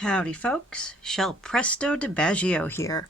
Howdy folks, Shell Presto DiBaggio here.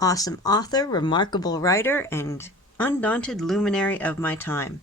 Awesome author, remarkable writer, and undaunted luminary of my time.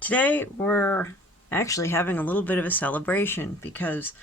Today we're actually having a little bit of a celebration because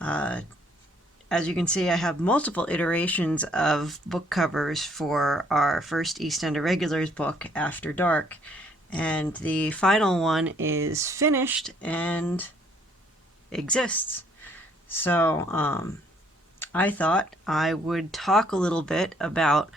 as you can see, I have multiple iterations of book covers for our first East End Irregulars book, After Dark, and the final one is finished and exists. So I thought I would talk a little bit about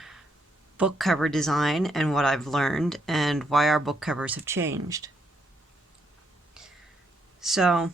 book cover design and what I've learned and why our book covers have changed. So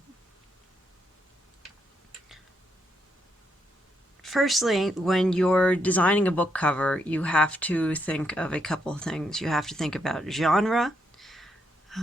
firstly, when you're designing a book cover, you have to think of a couple of things. You have to think about genre.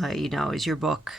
Is your book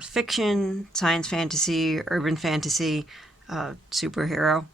fiction, science fantasy, urban fantasy, superhero?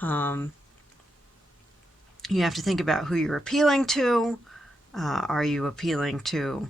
You have to think about who you're appealing to. Are you appealing to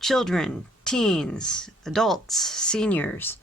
children, teens, adults, seniors,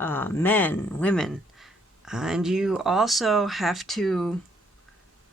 men, women? And you also have to,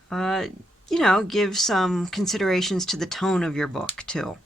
give some considerations to the tone of your book, too.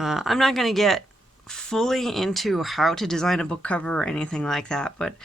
I'm not going to get fully into how to design a book cover or anything like that, but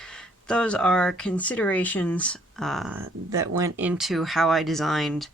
those are considerations that went into how I designed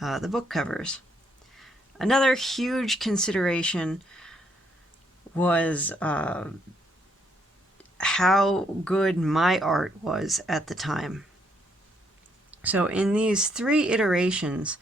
the book covers. Another huge consideration was how good my art was at the time. So in these 3 iterations,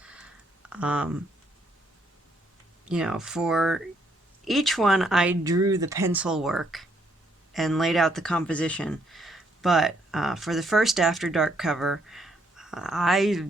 for each one I drew the pencil work and laid out the composition. But for the first After Dark cover, I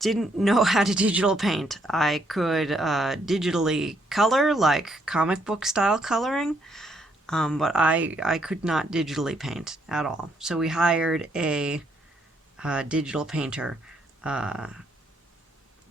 didn't know how to digital paint. I could digitally color, like comic book style coloring, but I could not digitally paint at all. So we hired a digital painter.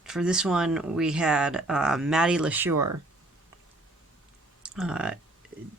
For this one, we had Maddie LaSure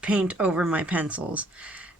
paint over my pencils.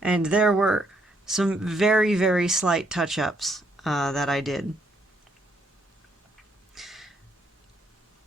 And there were some very, very slight touch-ups that I did.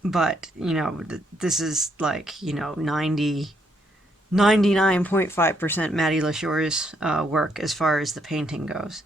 But, this is like, 99.5% Maddie LaSure's work as far as the painting goes.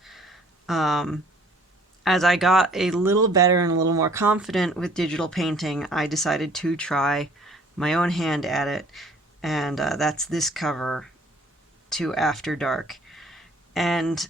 As I got a little better and a little more confident with digital painting, I decided to try my own hand at it, and that's this cover to After Dark. And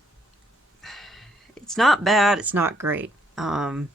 it's not bad, it's not great. I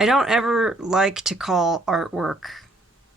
don't ever like to call artwork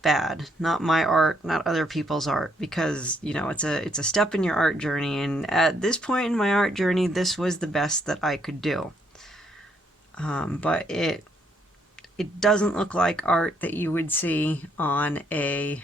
bad. Not my art, not other people's art, because it's a step in your art journey, and at this point in my art journey, this was the best that I could do. But it doesn't look like art that you would see on a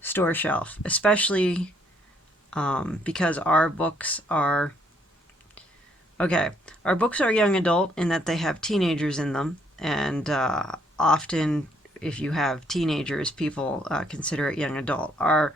store shelf, especially because our books are young adult in that they have teenagers in them, and often if you have teenagers, people consider it young adult. Our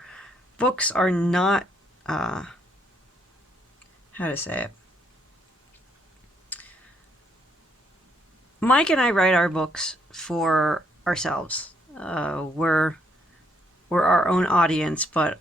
books are not, how to say it? Mike and I write our books for ourselves. We're our own audience, but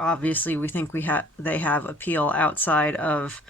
obviously we think they have appeal outside of,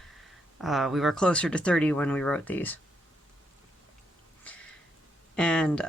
we were closer to 30 when we wrote these. And,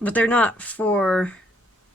but they're not for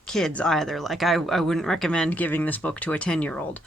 kids either. Like, I wouldn't recommend giving this book to a 10-year-old.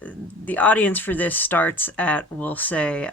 The audience for this starts at, we'll say,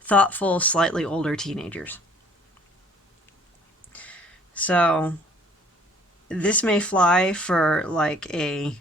thoughtful, slightly older teenagers. So this may fly for like a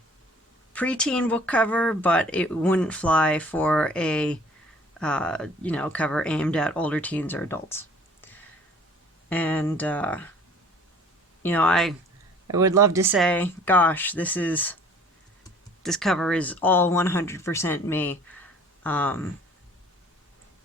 preteen book cover, but it wouldn't fly for a cover aimed at older teens or adults. And I would love to say, gosh, this cover is all 100% me, but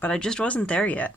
I just wasn't there yet.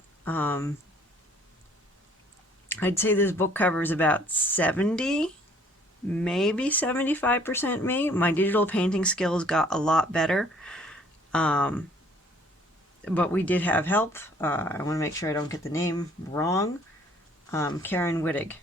I'd say this book cover is about 70, maybe 75% me. My digital painting skills got a lot better. But we did have help. I want to make sure I don't get the name wrong. Karen Wittig.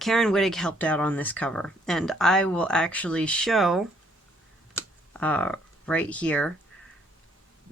Karen Wittig helped out on this cover, and I will actually show right here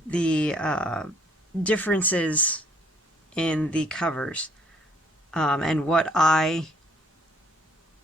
the differences in the covers and what I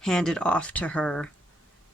handed off to her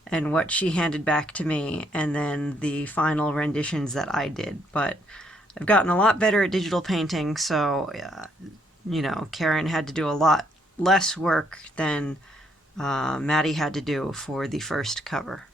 and what she handed back to me, and then the final renditions that I did. But I've gotten a lot better at digital painting, so you know, Karen had to do a lot less work than Maddie had to do for the first cover.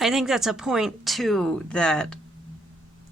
I think that's a point too that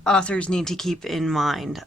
authors need to keep in mind.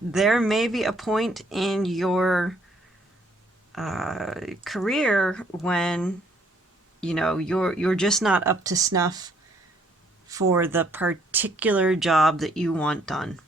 There may be a point in your career when, you know, you're just not up to snuff for the particular job that you want done.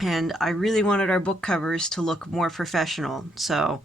And I really wanted our book covers to look more professional. So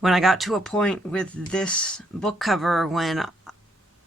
when I got to a point with this book cover, when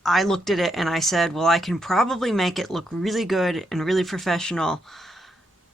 I looked at it and I said, well, I can probably make it look really good and really professional,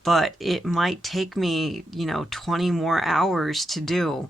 but it might take me, you know, 20 more hours to do.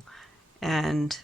And,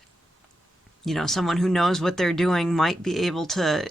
you know, someone who knows what they're doing might be able to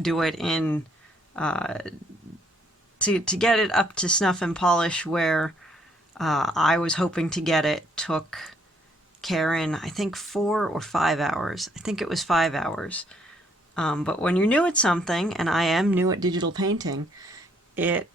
do it in, to get it up to snuff and polish where I was hoping to get it took Karen, I think 4 or 5 hours. I think it was 5 hours. But when you're new at something, and I am new at digital painting, it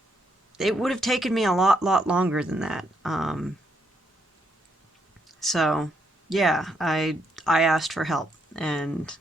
would have taken me a lot longer than that. So yeah, I asked for help, and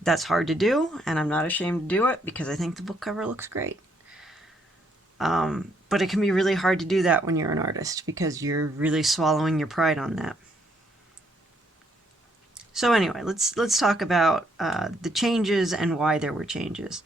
that's hard to do, and I'm not ashamed to do it because I think the book cover looks great. But it can be really hard to do that when you're an artist because you're really swallowing your pride on that. So anyway, let's talk about the changes and why there were changes.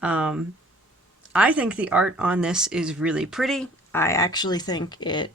I think the art on this is really pretty. I actually think it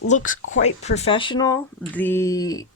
looks quite professional. The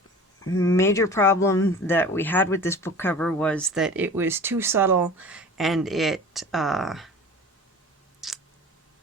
major problem that we had with this book cover was that it was too subtle, and it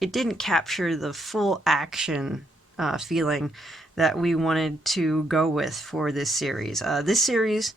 didn't capture the full action feeling that we wanted to go with for this series. This series,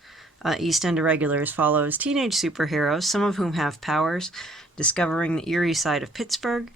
East End Irregulars, follows teenage superheroes, some of whom have powers, discovering the eerie side of Pittsburgh.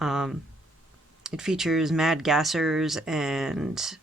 It features mad gassers and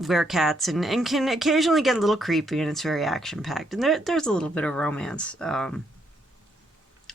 werecats, and can occasionally get a little creepy, and it's very action-packed. And there's a little bit of romance in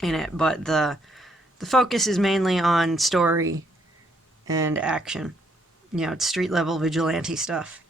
it, but the focus is mainly on story and action. You know, it's street-level vigilante stuff.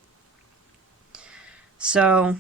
So,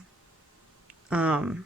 you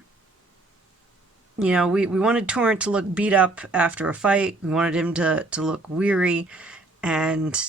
know, we wanted Torrent to look beat up after a fight. We wanted him to look weary. And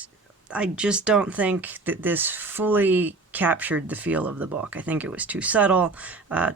I just don't think that this fully captured the feel of the book. I think it was too subtle.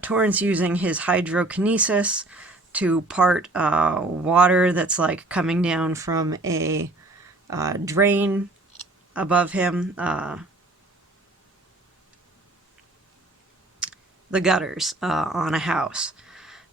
Torrent's using his hydrokinesis to part water that's like coming down from a drain above him, the gutters on a house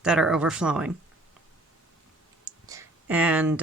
that are overflowing. And,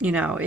you know,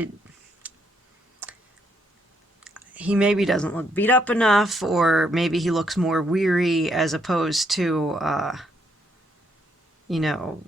he maybe doesn't look beat up enough, or maybe he looks more weary as opposed to, you know,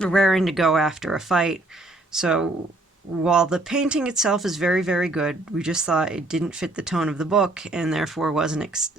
raring to go after a fight. So while the painting itself is very, very good, we just thought it didn't fit the tone of the book, and therefore wasn't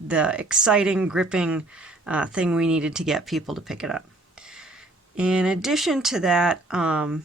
the exciting, gripping thing we needed to get people to pick it up. In addition to that, I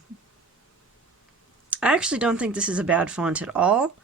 actually don't think this is a bad font at all.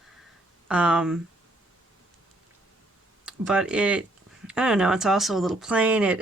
But I don't know, it's also a little plain. It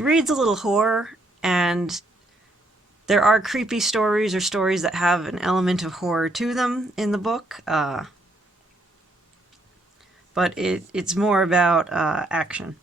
reads a little horror, and there are creepy stories or stories that have an element of horror to them in the book. But it's more about action.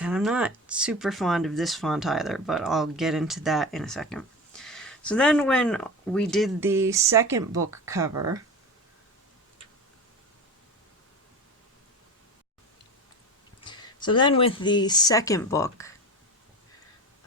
And I'm not super fond of this font either, but I'll get into that in a second. So then when we did the second book cover, with the second book,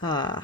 I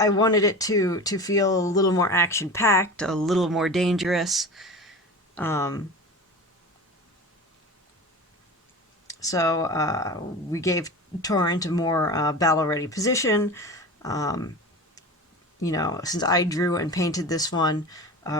wanted it to feel a little more action-packed, a little more dangerous. So we gave Torrent a more battle-ready position. Since I drew and painted this one,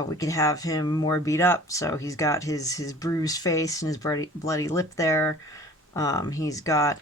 we could have him more beat up. So he's got his bruised face and his bloody lip there. He's got,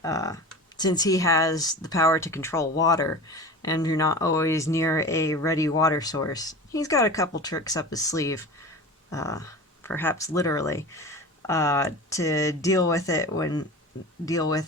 since he has the power to control water, and you're not always near a ready water source, he's got a couple tricks up his sleeve, perhaps literally, to deal with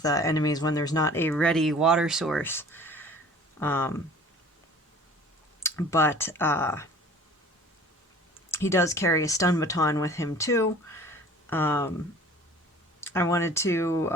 enemies when there's not a ready water source. But he does carry a stun baton with him too. I wanted to,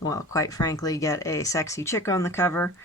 well, quite frankly, get a sexy chick on the cover.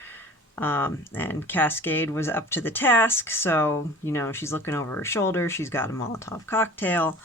And Cascade was up to the task, so, she's looking over her shoulder, she's got a Molotov cocktail.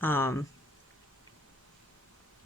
So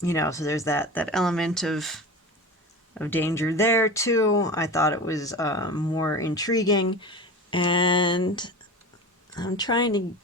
there's that element of danger there too. I thought it was more intriguing, and I'm trying to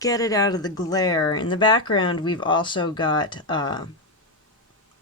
get it out of the glare. In the background, we've also got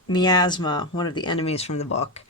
Miasma, one of the enemies from the book,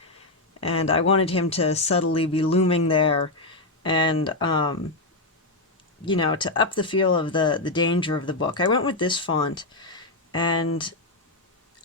and I wanted him to subtly be looming there, and to up the feel of the danger of the book. I went with this font, and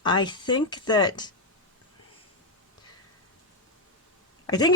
I think it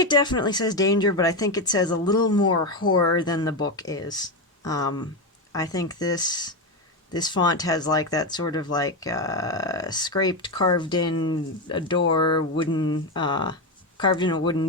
definitely says danger, but I think it says a little more horror than the book is. I think this font has like that sort of like scraped, carved in a wooden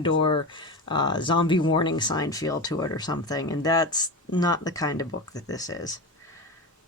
door, zombie warning sign feel to it or something, and that's not the kind of book that this is.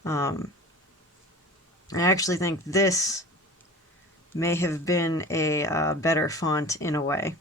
I actually think this may have been a better font in a way.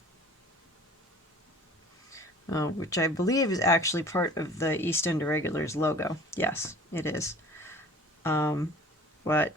Which I believe is actually part of the East End Irregulars logo. Yes, it is. But,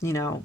you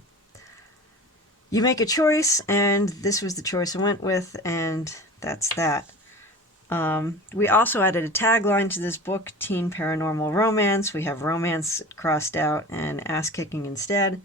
make a choice, and this was the choice I went with, and that's that. We also added a tagline to this book, Teen Paranormal Romance. We have romance crossed out and ass-kicking instead.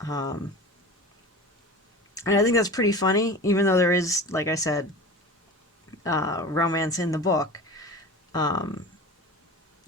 And I think that's pretty funny, even though there is, like I said, romance in the book. A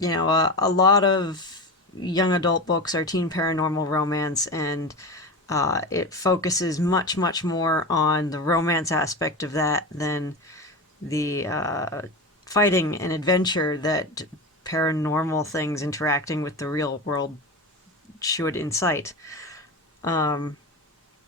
lot of young adult books are teen paranormal romance, and it focuses much, much more on the romance aspect of that than the fighting and adventure that paranormal things interacting with the real world should incite.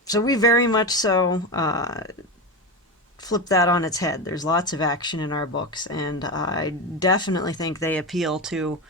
So we very much so flip that on its head. There's lots of action in our books, and I definitely think they appeal to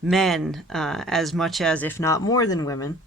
men as much as, if not more than, women.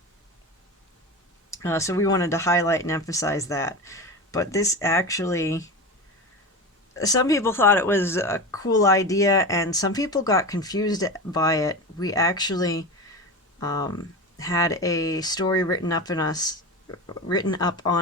So we wanted to highlight and emphasize that. But this actually, some people thought it was a cool idea, and some people got confused by it. We actually had a story written up on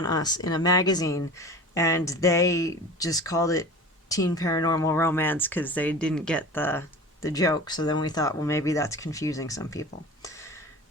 us in a magazine, and they just called it Teen Paranormal Romance because they didn't get the joke. So then we thought, well, maybe that's confusing some people.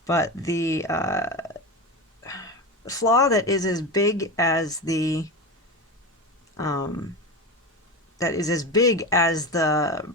But the flaw that is as big as the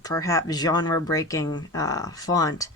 perhaps genre-breaking font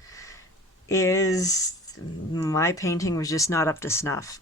is my painting was just not up to snuff.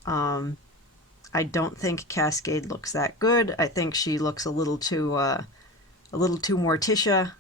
I don't think Cascade looks that good. I think she looks a little too Morticia.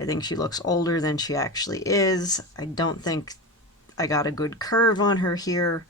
I think she looks older than she actually is. I don't think I got a good curve on her here.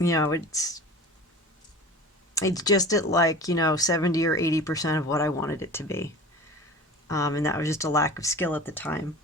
It's just at 70 or 80% of what I wanted it to be. And that was just a lack of skill at the time.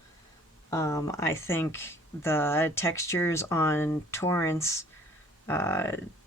I think the textures on Torrance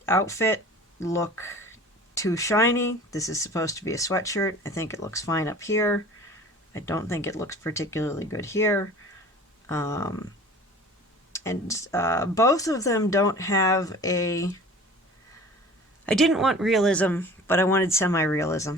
outfit look too shiny. This is supposed to be a sweatshirt. I think it looks fine up here. I don't think it looks particularly good here. And both of them don't have a... I didn't want realism, but I wanted semi-realism.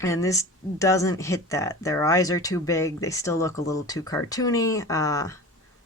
And this doesn't hit that. Their eyes are too big. They still look a little too cartoony.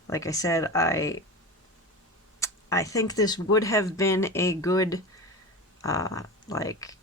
Like I said, I think this would have been a good, like,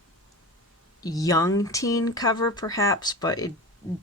young teen cover, perhaps, but it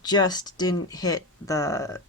just didn't hit the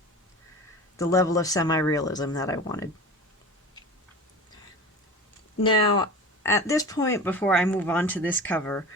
level of semi-realism that I wanted. Now, at this point, before I move on to this cover,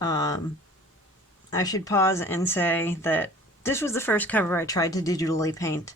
I should pause and say that this was the first cover I tried to digitally paint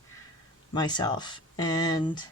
myself, and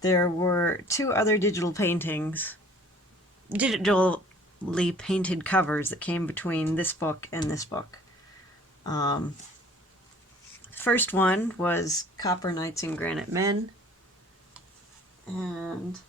there were 2 other digitally painted covers that came between this book and this book. The first one was Copper Knights and Granite Men, and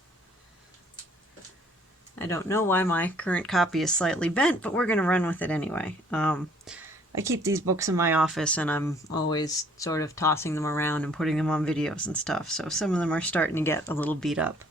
I don't know why my current copy is slightly bent, but we're going to run with it anyway. I keep these books in my office, and I'm always sort of tossing them around and putting them on videos and stuff, so some of them are starting to get a little beat up.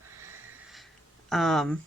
And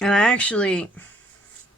I actually...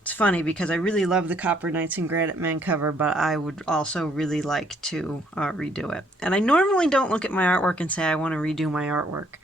It's funny because I really love the Copper Knights and Granite Men cover, but I would also really like to redo it. And I normally don't look at my artwork and say I want to redo my artwork.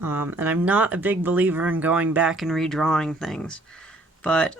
And I'm not a big believer in going back and redrawing things. But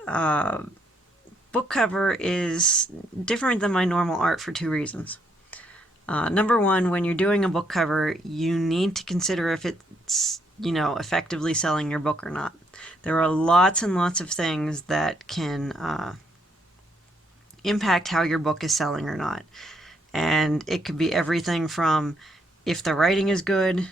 book cover is different than my normal art for 2 reasons. Number one, when you're doing a book cover, you need to consider if it's, effectively selling your book or not. There are lots and lots of things that can impact how your book is selling or not. And it could be everything from if the writing is good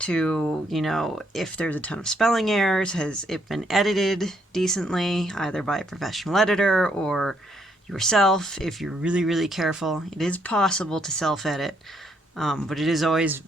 to, if there's a ton of spelling errors, has it been edited decently, either by a professional editor or yourself, if you're really, really careful. It is possible to self-edit, but it is always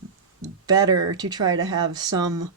better to try to have someone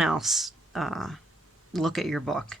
else look at your book.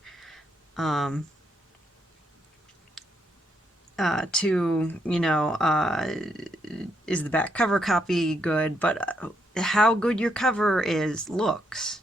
Is the back cover copy good? But how good your cover looks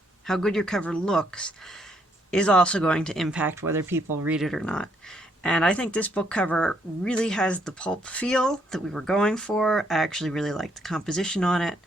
is also going to impact whether people read it or not. And I think this book cover really has the pulp feel that we were going for. I actually really like the composition on it.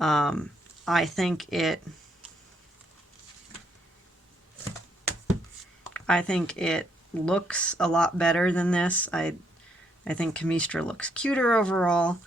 I think it looks a lot better than this. I think Chamistra looks cuter overall.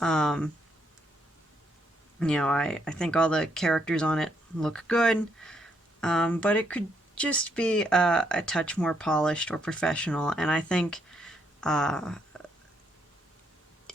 I think all the characters on it look good, but it could just be a touch more polished or professional, and I think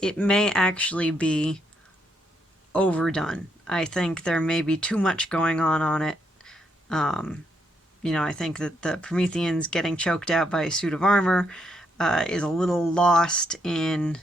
it may actually be overdone. I think there may be too much going on it. I think that the Prometheans getting choked out by a suit of armor is a little lost in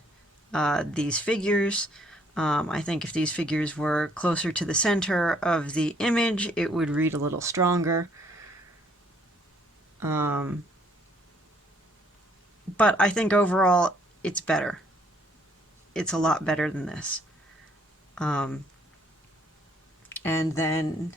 these figures. I think if these figures were closer to the center of the image, it would read a little stronger. But I think overall, it's better. It's a lot better than this. And then,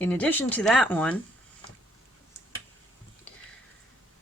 in addition to that one,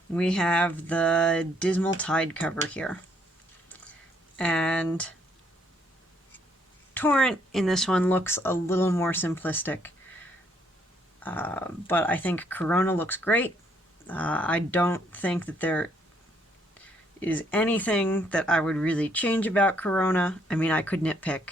we have the Dismal Tide cover here. And Torrent in this one looks a little more simplistic. But I think Corona looks great. I don't think that there is anything that I would really change about Corona. I mean, I could nitpick,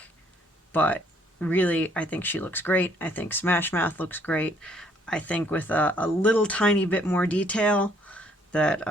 but really, I think she looks great. I think Smash Mouth looks great. I think with a little tiny bit more detail, that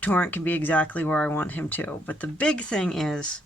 Torrent can be exactly where I want him to. But the big thing is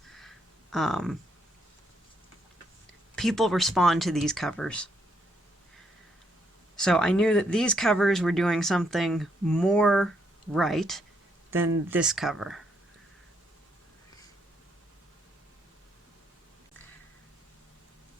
people respond to these covers. So I knew that these covers were doing something more right than this cover.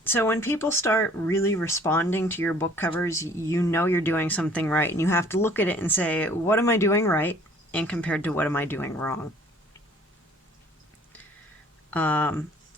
So when people start really responding to your book covers, you know you're doing something right, and you have to look at it and say, what am I doing right, and compared to what am I doing wrong?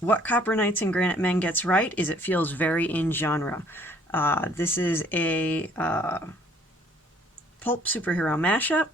What Copper Knights and Granite Men gets right is it feels very in genre. This is a pulp superhero mashup.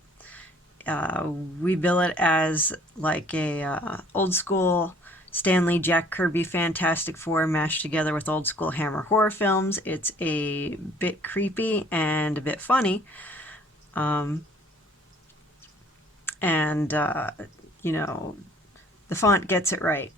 We bill it as like a old school Stan Lee, Jack Kirby Fantastic Four mashed together with old school Hammer horror films. It's a bit creepy and a bit funny. You know, the font gets it right.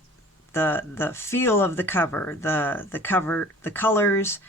The feel of the cover, the colors,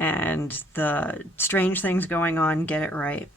and the strange things going on get it right.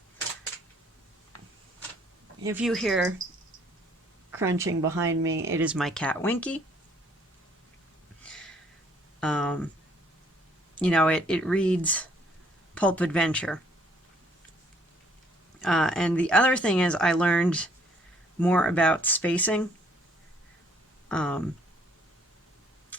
If you hear crunching behind me, it is my cat Winky. You know, it reads pulp adventure. And the other thing is I learned more about spacing.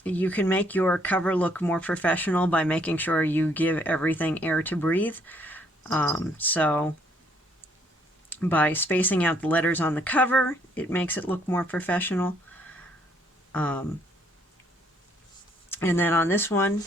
You can make your cover look more professional by making sure you give everything air to breathe. So by spacing out the letters on the cover, it makes it look more professional. And then on this one,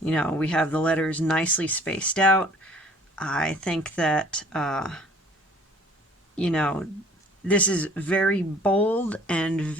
you know, we have the letters nicely spaced out. I think that, you know, this is very bold and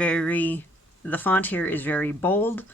the font here is very bold.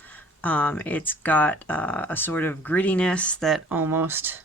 It's got a sort of grittiness that almost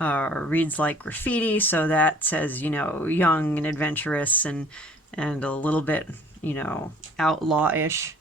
reads like graffiti, so that says, you know, young and adventurous and a little bit, you know, outlaw-ish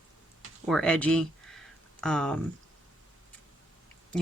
or edgy. You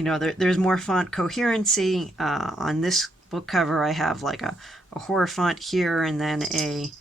know, there's more font coherency. On this book cover, I have like a horror font here, and then a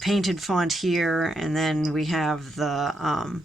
painted font here, and then we have the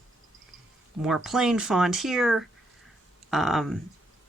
more plain font here.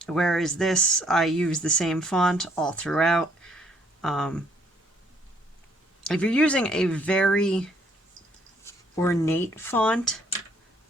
Whereas this, I use the same font all throughout. If you're using a very ornate font,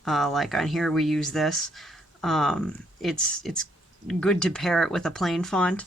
like on here we use this, it's good to pair it with a plain font,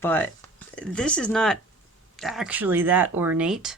but this is not actually that ornate.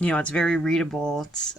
You know, it's very readable. It's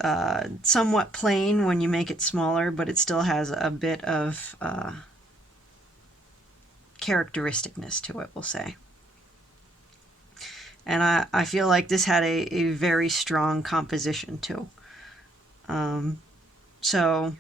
somewhat plain when you make it smaller, but it still has a bit of characteristicness to it, we'll say. And I feel like this had a very strong composition too. So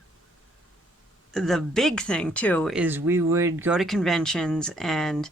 the big thing too is we would go to conventions and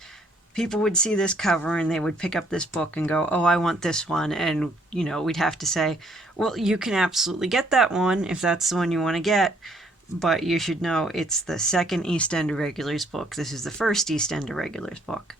people would see this cover and they would pick up this book and go, oh, I want this one. And, you know, we'd have to say, well, you can absolutely get that one if that's the one you want to get. But you should know it's the second East End Irregulars book. This is the first East End Irregulars book.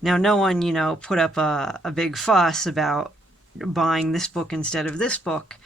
Now, no one, you know, put up a big fuss about buying this book instead of this book,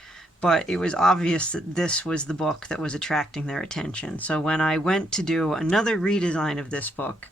but it was obvious that this was the book that was attracting their attention. So when I went to do another redesign of this book,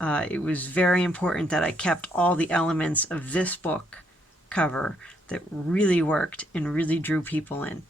it was very important that I kept all the elements of this book cover that really worked and really drew people in.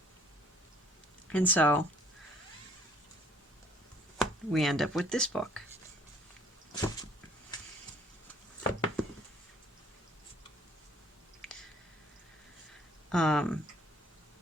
And so we end up with this book.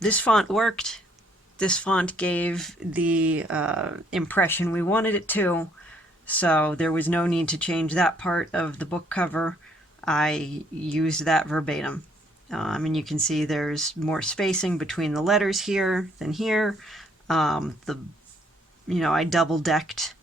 This font worked. This font gave the impression we wanted it to. So there was no need to change that part of the book cover. I used that verbatim. And you can see there's more spacing between the letters here than here. I double-decked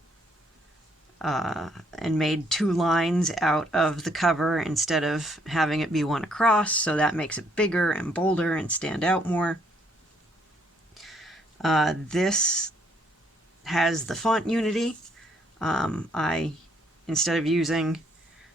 and made 2 lines out of the cover instead of having it be one across, so that makes it bigger and bolder and stand out more. This has the font unity. Instead of using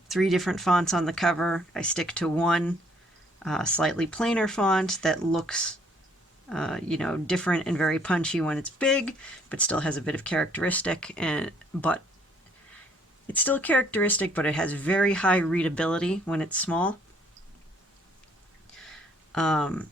3 different fonts on the cover, I stick to one slightly plainer font that looks different and very punchy when it's big, but still has a bit of characteristic, but It's still characteristic, but it has very high readability when it's small. And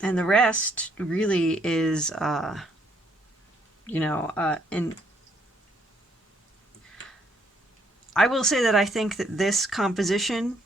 the rest really is, and I will say that I think that this composition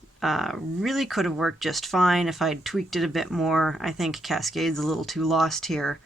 really could have worked just fine if I'd tweaked it a bit more. I think Cascade's a little too lost here.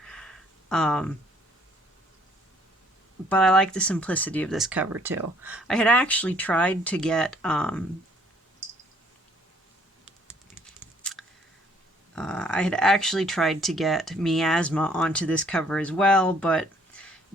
But I like the simplicity of this cover too. I had actually tried to get Miasma onto this cover as well, but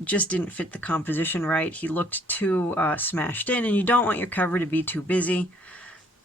just didn't fit the composition right. He looked too smashed in, and you don't want your cover to be too busy.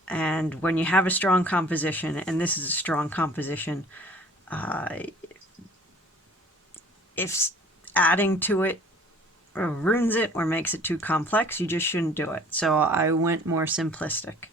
And when you have a strong composition, and this is a strong composition, if adding to it ruins it or makes it too complex, you just shouldn't do it. So I went more simplistic.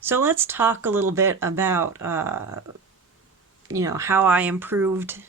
So let's talk a little bit about how I improved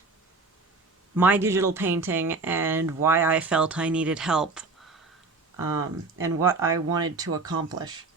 my digital painting and why I felt I needed help, and what I wanted to accomplish.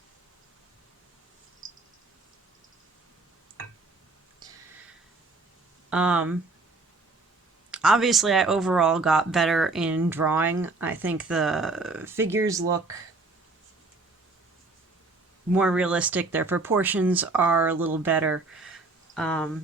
Obviously, I overall got better in drawing. I think the figures look more realistic. Their proportions are a little better. I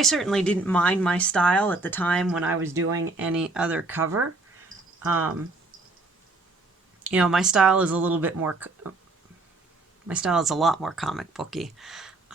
certainly didn't mind my style at the time when I was doing any other cover. My style is a lot more comic booky.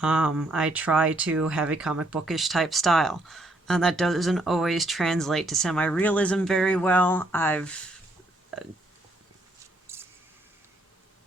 I try to have a comic bookish type style, and that doesn't always translate to semi-realism very well. I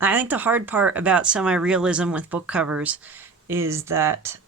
think the hard part about semi-realism with book covers is that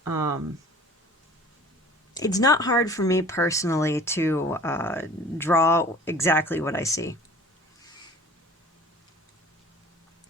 it's not hard for me personally to draw exactly what I see.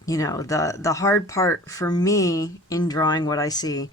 The hard part for me in drawing what I see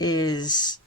is,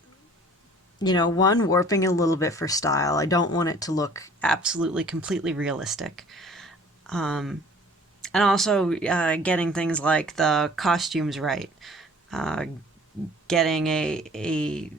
one, warping a little bit for style. I don't want it to look absolutely completely realistic. And also getting things like the costumes right. Getting a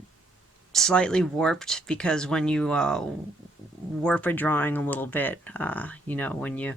slightly warped, because when you warp a drawing a little bit, when you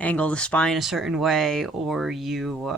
angle the spine a certain way, or you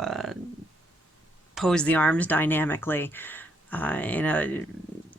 pose the arms dynamically in a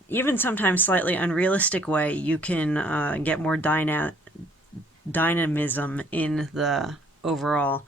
even sometimes slightly unrealistic way, you can get more dynamism in the overall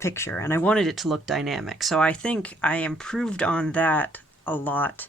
picture. And I wanted it to look dynamic, so I think I improved on that a lot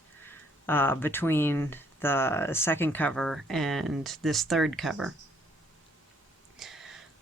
between the second cover and this third cover.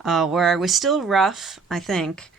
Where I was still rough, I think,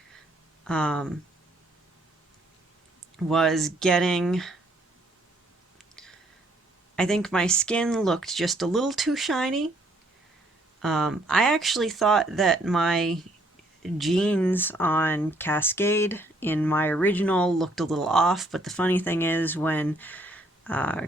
was getting... I think my skin looked just a little too shiny. I actually thought that my jeans on Cascade in my original looked a little off, but the funny thing is, when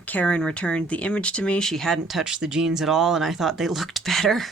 Karen returned the image to me, she hadn't touched the jeans at all, and I thought they looked better.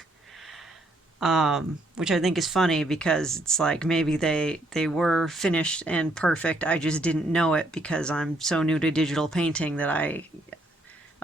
Which I think is funny, because it's like maybe they were finished and perfect. I just didn't know it because I'm so new to digital painting that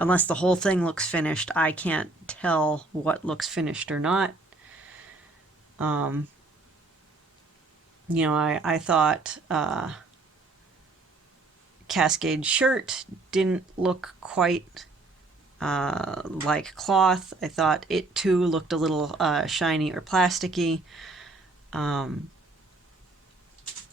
unless the whole thing looks finished, I can't tell what looks finished or not. I thought Cascade shirt didn't look quite like cloth. I thought it too looked a little shiny or plasticky.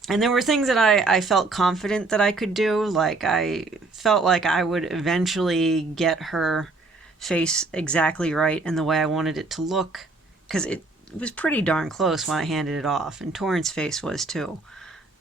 And there were things that I felt confident that I could do. Like, I felt like I would eventually get her face exactly right and the way I wanted it to look, because it was pretty darn close when I handed it off, and Torrance' face was too.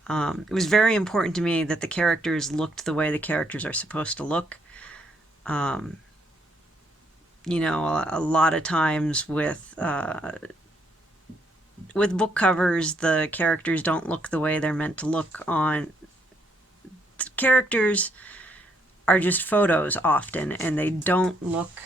It was very important to me that the characters looked the way the characters are supposed to look. A lot of times with book covers, the characters don't look the way they're meant to look on... The characters are just photos often, and they don't look...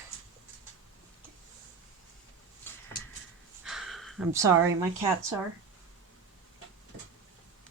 I'm sorry, my cats are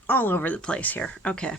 all over the place here. Okay.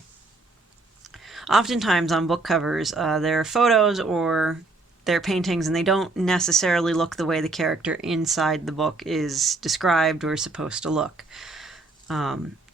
Oftentimes on book covers, there are photos or they're paintings, and they don't necessarily look the way the character inside the book is described or supposed to look.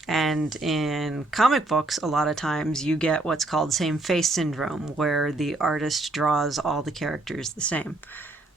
And in comic books, a lot of times you get what's called same face syndrome, where the artist draws all the characters the same.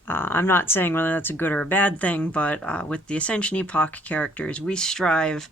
I'm not saying whether that's a good or a bad thing, but with the Ascension Epoch characters, we strive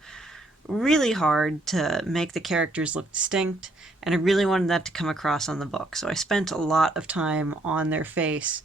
really hard to make the characters look distinct, and I really wanted that to come across on the book. So I spent a lot of time on their face,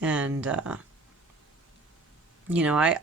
and I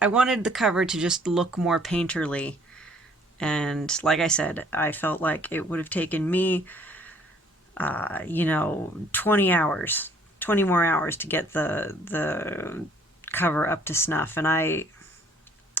wanted the cover to just look more painterly. And like I said, I felt like it would have taken me 20 more hours to get the cover up to snuff. And I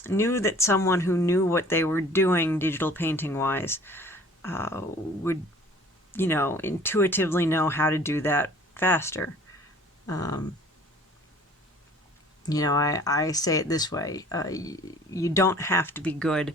knew that someone who knew what they were doing digital painting wise would, intuitively know how to do that faster. I say it this way. You don't have to be good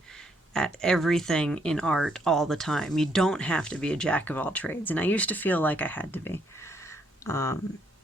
at everything in art all the time. You don't have to be a jack of all trades. And I used to feel like I had to be.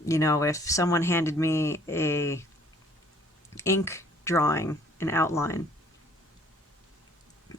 If someone handed me a ink drawing, an outline,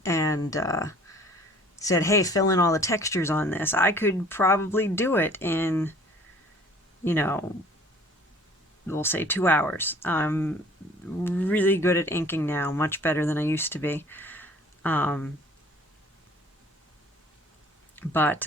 and said, hey, fill in all the textures on this, I could probably do it in, we'll say 2 hours. I'm really good at inking now, much better than I used to be. But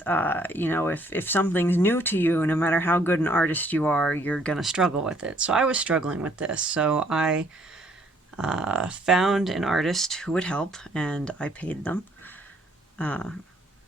if something's new to you, no matter how good an artist you are, you're going to struggle with it. So I was struggling with this. So I found an artist who would help, and I paid them. Or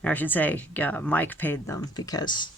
I should say, Mike paid them, because,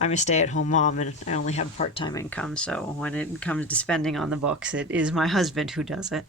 I'm a stay-at-home mom and I only have part-time income. So when it comes to spending on the books, it is my husband who does it.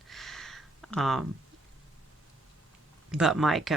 But Mike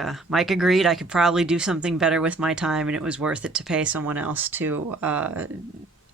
agreed I could probably do something better with my time, and it was worth it to pay someone else to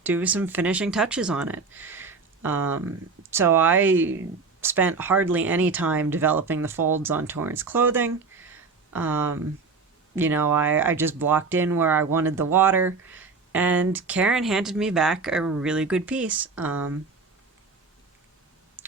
do some finishing touches on it. So I spent hardly any time developing the folds on Torrance clothing. I just blocked in where I wanted the water, and Karen handed me back a really good piece.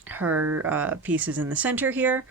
Her piece is in the center here.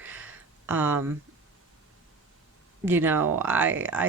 I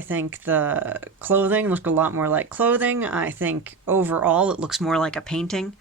think the clothing looked a lot more like clothing. I think overall it looks more like a painting.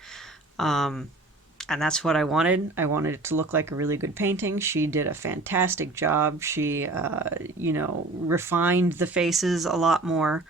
And that's what I wanted. I wanted it to look like a really good painting. She did a fantastic job. She, refined the faces a lot more.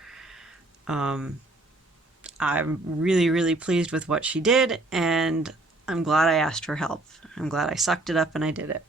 I'm really, really pleased with what she did, and I'm glad I asked for help. I'm glad I sucked it up and I did it.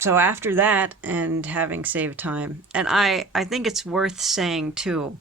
So after that, and having saved time, and I think it's worth saying too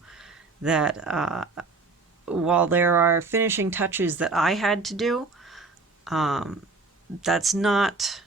that while there are finishing touches that I had to do, that's not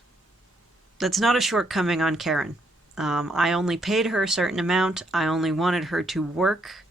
a shortcoming on Karen. I only paid her a certain amount. I only wanted her to work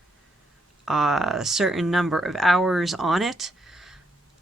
a certain number of hours on it.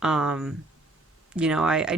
I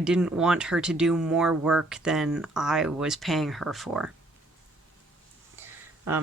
didn't want her to do more work than I was paying her for.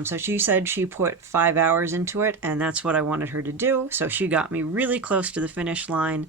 So she said she put 5 hours into it, and that's what I wanted her to do. So she got me really close to the finish line.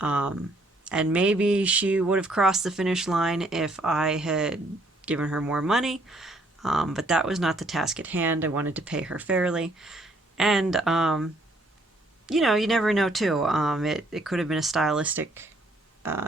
And maybe she would have crossed the finish line if I had given her more money. But that was not the task at hand. I wanted to pay her fairly. And, you never know too. It could have been a stylistic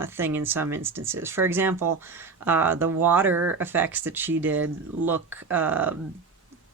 thing in some instances. For example, the water effects that she did look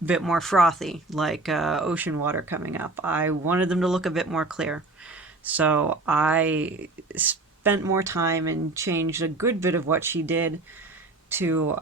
bit more frothy, like ocean water coming up. I wanted them to look a bit more clear. So I spent more time and changed a good bit of what she did to,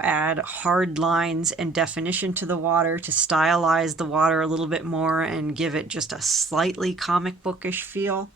add hard lines and definition to the water, to stylize the water a little bit more and give it just a slightly comic bookish feel.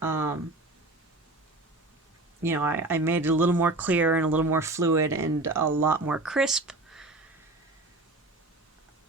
I made it a little more clear and a little more fluid and a lot more crisp.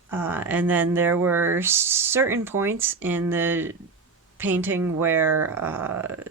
And then there were certain points in the painting where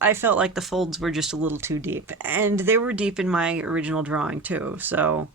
I felt like the folds were just a little too deep, and they were deep in my original drawing too. So,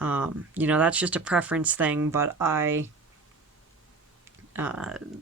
you know, that's just a preference thing, but I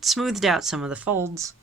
smoothed out some of the folds.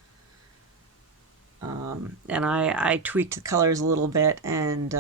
And I tweaked the colors a little bit, and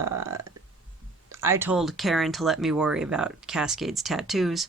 I told Karen to let me worry about Cascade's tattoos.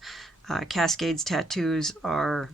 Cascade's tattoos are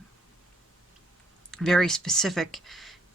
very specific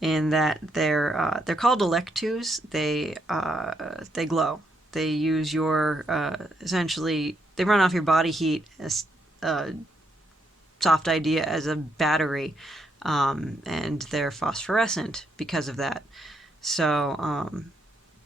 in that they're called electus. They glow. They use your essentially they run off your body heat, as a soft idea, as a battery, and they're phosphorescent because of that. So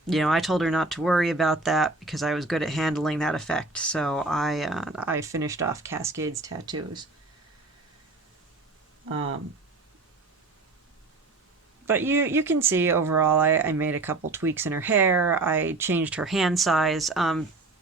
you know, I told her not to worry about that because I was good at handling that effect. So I finished off Cascade's tattoos. But you can see overall I made a couple tweaks in her hair. I changed her hand size.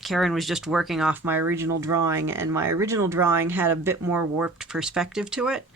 Karen was just working off my original drawing, and my original drawing had a bit more warped perspective to it,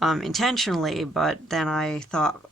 intentionally, but then I thought,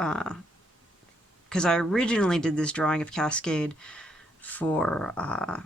because I originally did this drawing of Cascade for a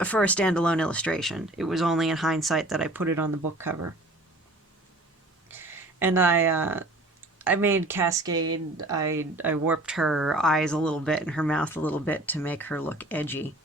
standalone illustration. It was only in hindsight that I put it on the book cover. And I made Cascade, I warped her eyes a little bit and her mouth a little bit to make her look edgy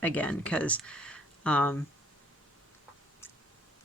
again, because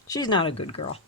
she's not a good girl.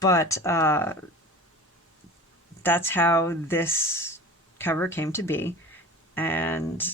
But that's how this cover came to be. And,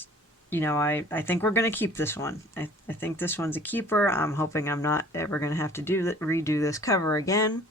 you know, I think we're going to keep this one. I think this one's a keeper. I'm hoping I'm not ever going to have to redo this cover again.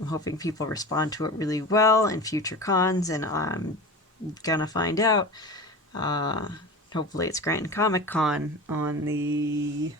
I'm hoping people respond to it really well in future cons, and I'm going to find out. Hopefully it's Scranton Comic Con on the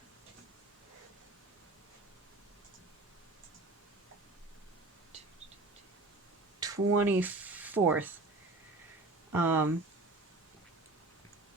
24th.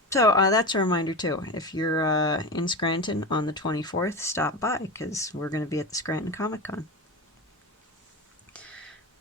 So that's a reminder too. If you're in Scranton on the 24th, stop by, because we're going to be at the Scranton Comic Con.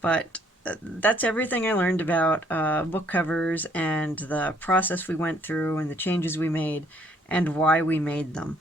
But that's everything I learned about book covers and the process we went through and the changes we made and why we made them.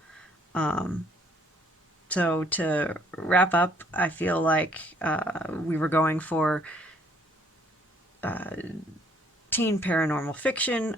So to wrap up, I feel like we were going for teen paranormal fiction.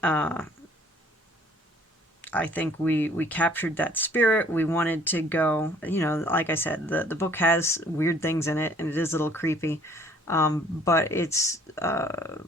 I think we captured that spirit. We wanted to go, you know, like I said, the book has weird things in it, and it is a little creepy, but it's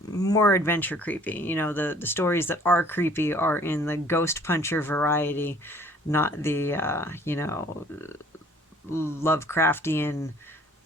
more adventure creepy. You know, the stories that are creepy are in the Ghost Puncher variety, not the, you know, Lovecraftian,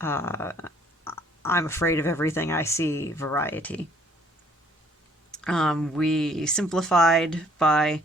I'm afraid of everything I see variety. We simplified by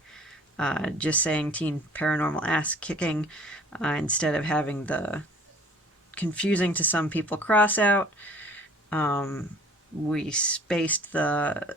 just saying teen paranormal ass kicking, instead of having the confusing to some people cross out. We spaced the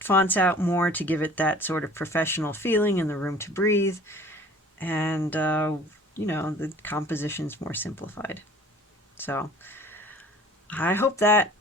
fonts out more to give it that sort of professional feeling in the room to breathe, and you know, the composition's more simplified. So I hope that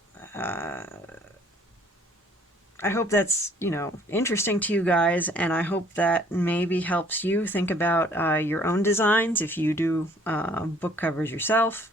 that's, you know, interesting to you guys, and I hope that maybe helps you think about your own designs if you do book covers yourself.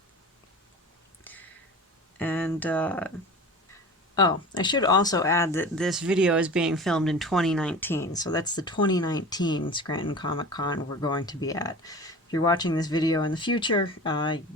And oh, I should also add that this video is being filmed in 2019, so that's the 2019 Scranton Comic Con we're going to be at. If you're watching this video in the future,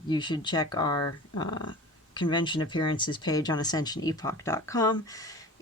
you should check our convention appearances page on ascensionepoch.com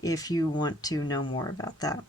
if you want to know more about that.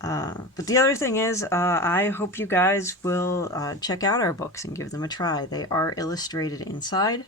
But the other thing is, I hope you guys will check out our books and give them a try. They are illustrated inside.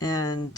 And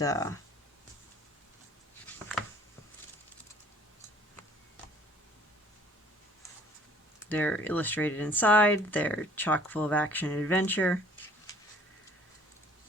they're illustrated inside. They're chock full of action and adventure.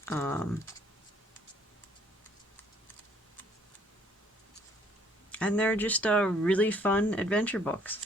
And they're just really fun adventure books.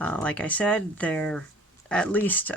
Like I said, they're at least,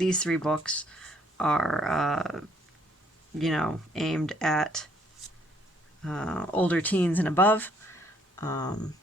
these 3 books are, you know, aimed at older teens and above. And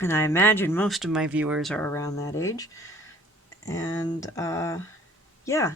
I imagine most of my viewers are around that age. And yeah,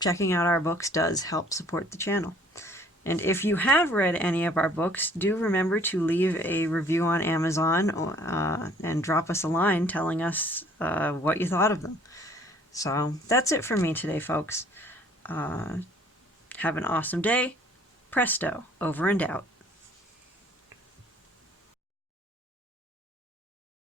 checking out our books does help support the channel. And if you have read any of our books, do remember to leave a review on Amazon and drop us a line telling us what you thought of them. So that's it for me today, folks. Have an awesome day. Presto, over and out.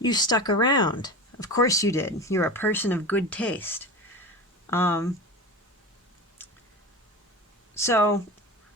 You stuck around. Of course you did. You're a person of good taste. So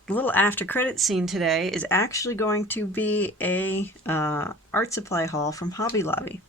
the little after credit scene today is actually going to be a art supply haul from Hobby Lobby.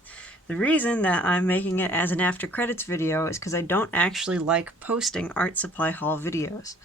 The reason that I'm making it as an after credits video is because I don't actually like posting art supply haul videos.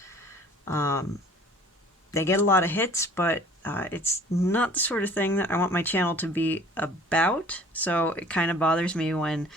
They get a lot of hits, but it's not the sort of thing that I want my channel to be about, so it kind of bothers me when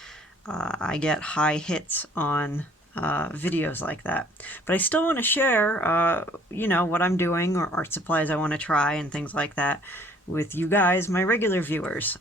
I get high hits on videos like that. But I still want to share, you know, what I'm doing or art supplies I want to try and things like that with you guys, my regular viewers.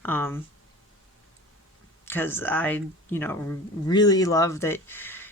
Because I, you know, really love that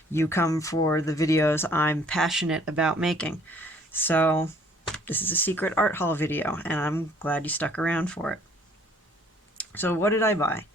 you come for the videos I'm passionate about making. So this is a secret art haul video, and I'm glad you stuck around for it. So what did I buy?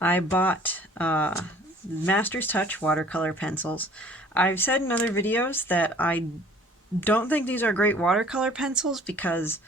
I bought Master's Touch watercolor pencils. I've said in other videos that I don't think these are great watercolor pencils because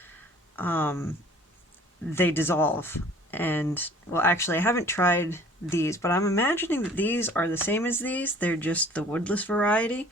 they dissolve. And, well, actually, I haven't tried these, but I'm imagining that these are the same as these. They're just the woodless variety.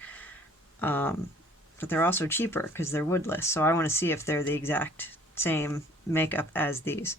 But they're also cheaper because they're woodless. So I want to see if they're the exact same makeup as these.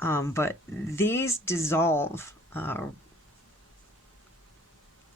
But these dissolve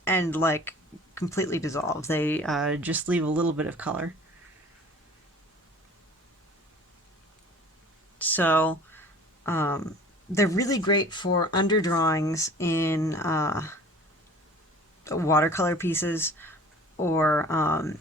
and like completely dissolve. They just leave a little bit of color. So they're really great for underdrawings in watercolor pieces, or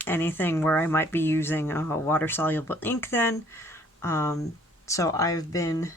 anything where I might be using a water-soluble ink then. So I've been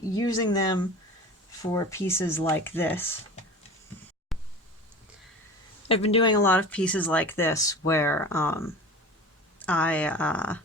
using them for pieces like this. I've been doing a lot of pieces like this where I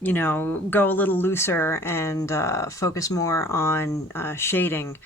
you know, go a little looser and focus more on shading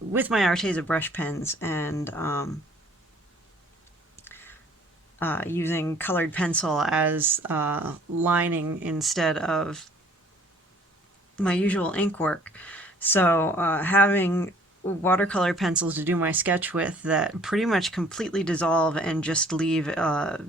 with my Arteza brush pens, and using colored pencil as lining instead of my usual ink work. So having watercolor pencils to do my sketch with that pretty much completely dissolve and just leave a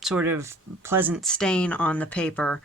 sort of pleasant stain on the paper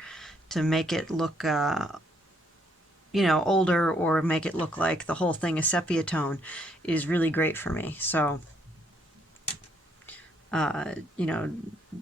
to make it look you know, older, or make it look like the whole thing is sepia tone, is really great for me. So you know,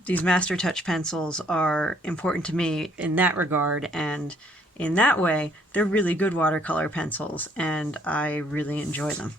these Master Touch pencils are important to me in that regard, and in that way, they're really good watercolor pencils, and I really enjoy them.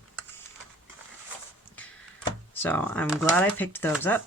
So I'm glad I picked those up.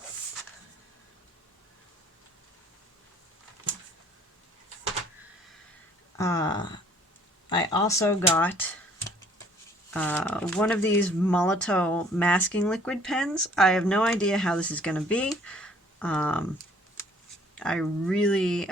I also got one of these Molotow masking liquid pens. I have no idea how this is going to be. I really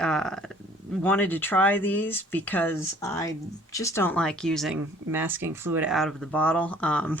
wanted to try these because I just don't like using masking fluid out of the bottle. I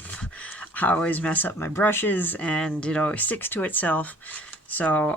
always mess up my brushes and it always sticks to itself. So,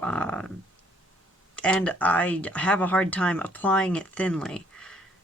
and I have a hard time applying it thinly.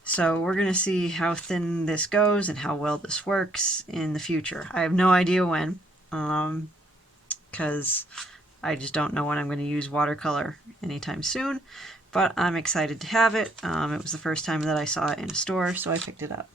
So we're going to see how thin this goes and how well this works in the future. I have no idea when, because I just don't know when I'm going to use watercolor anytime soon, but I'm excited to have it. It was the first time that I saw it in a store, so I picked it up.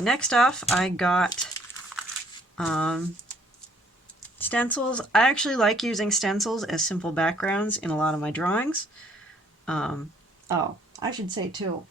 Next off, I got Stencils. I actually like using stencils as simple backgrounds in a lot of my drawings. Oh, I should say too,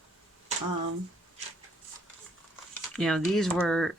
these were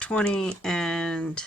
$20 and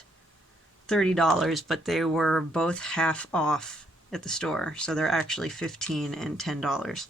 $30, but they were both half off at the store, so they're actually $15 and $10.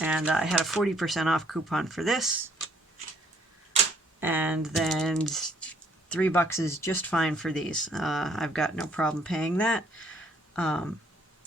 And I had a 40% off coupon for this, and then $3 is just fine for these. I've got no problem paying that.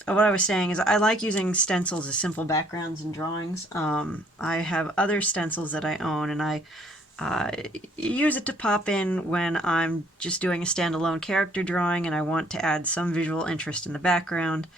What I was saying is I like using stencils as simple backgrounds in drawings. I have other stencils that I own, and I use it to pop in when I'm just doing a standalone character drawing and I want to add some visual interest in the background.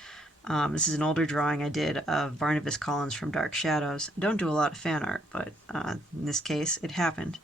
This is an older drawing I did of Barnabas Collins from Dark Shadows. I don't do a lot of fan art, but in this case it happened.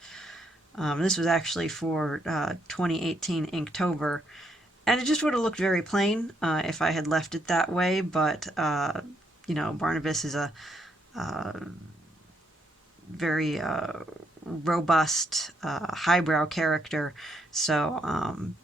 This was actually for 2018 Inktober, and it just would have looked very plain if I had left it that way, but Barnabas is a very robust, highbrow character, so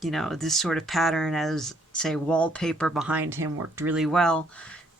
this sort of pattern as, say, wallpaper behind him worked really well,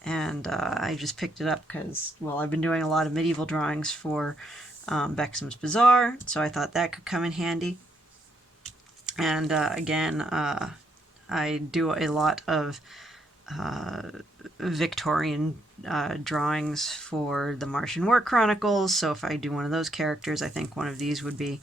and I just picked it up because, well, I've been doing a lot of medieval drawings for Bexham's Bazaar, so I thought that could come in handy. And again, I do a lot of Victorian drawings for the Martian War Chronicles, so if I do one of those characters, I think one of these would be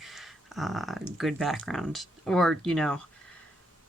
good background. Or,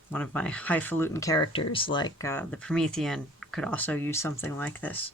one of my highfalutin characters, like the Promethean, could also use something like this.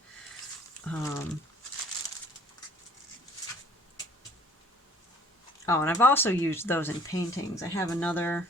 Oh, and I've also used those in paintings. I have another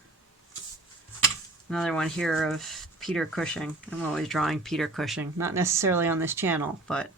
one here of Peter Cushing. I'm always drawing Peter Cushing, not necessarily on this channel, but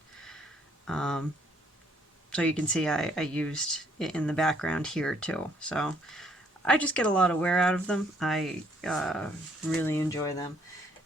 so you can see I used it in the background here too. So I just get a lot of wear out of them. I really enjoy them.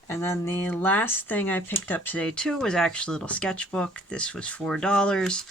And then the last thing I picked up today too was actually a little sketchbook. This was $4.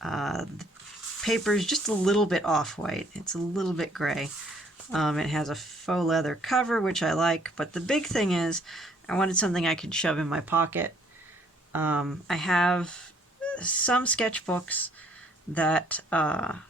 The paper is just a little bit off-white. It's a little bit gray. It has a faux leather cover, which I like, but the big thing is I wanted something I could shove in my pocket. I have some sketchbooks that are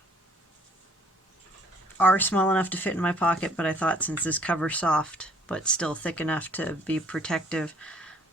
small enough to fit in my pocket, but I thought since this cover's soft but still thick enough to be protective,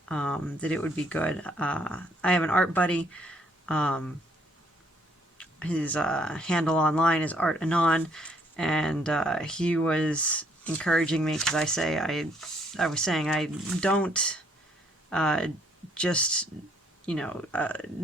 that it would be good. I have an art buddy. His handle online is Art Anon, and he was encouraging me because I was saying I don't just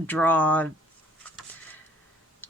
draw.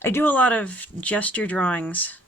I do a lot of gesture drawings,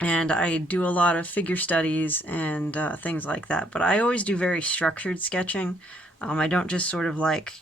and I do a lot of figure studies and things like that, but I always do very structured sketching. I don't just sort of like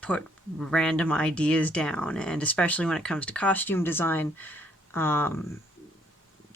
put random ideas down, and especially when it comes to costume design,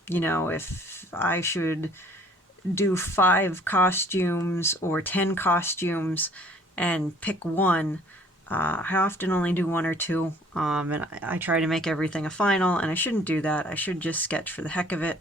if I should do 5 costumes or 10 costumes and pick one, I often only do 1 or 2, and I try to make everything a final, and I shouldn't do that. I should just sketch for the heck of it.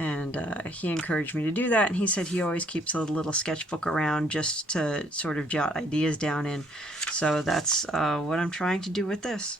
And he encouraged me to do that, and he said he always keeps a little sketchbook around just to sort of jot ideas down in. So that's what I'm trying to do with this.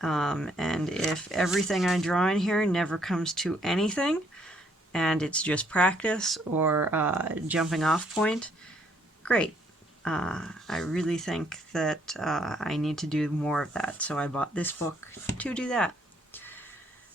And if everything I draw in here never comes to anything, and it's just practice or jumping off point, great. I really think that I need to do more of that, so I bought this book to do that.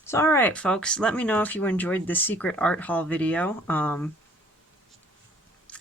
So alright folks, let me know if you enjoyed this secret art haul video,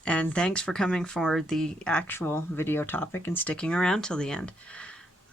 and thanks for coming for the actual video topic and sticking around till the end.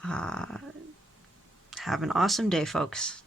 Have an awesome day, folks.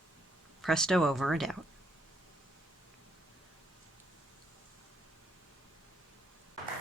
Presto over and out.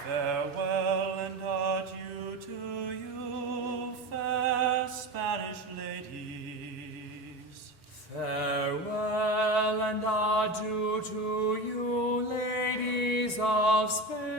Farewell and adieu to you, fair Spanish ladies. Farewell and adieu to you, ladies of Spain.